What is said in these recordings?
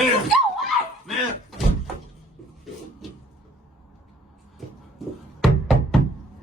Ma'am! Go away! Ma'am!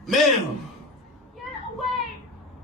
Ma'am! Get away!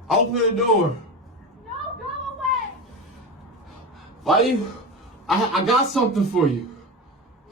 Open the door. No, go away! Why you? I got something for you.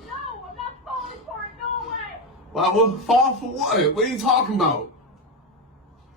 No, I'm not falling for it. Go away! Why, what, fall for what? What are you talking about?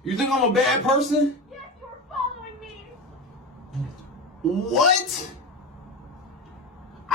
You think I'm a bad person? Yes, you were following me! What?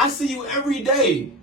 I see you every day.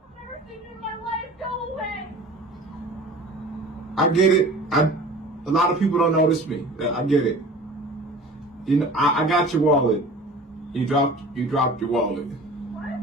I've never seen you in my life. Go away! I get it. A lot of people don't notice me. I get it. You know, I got your wallet. You dropped your wallet. What?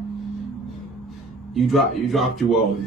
You dropped your wallet.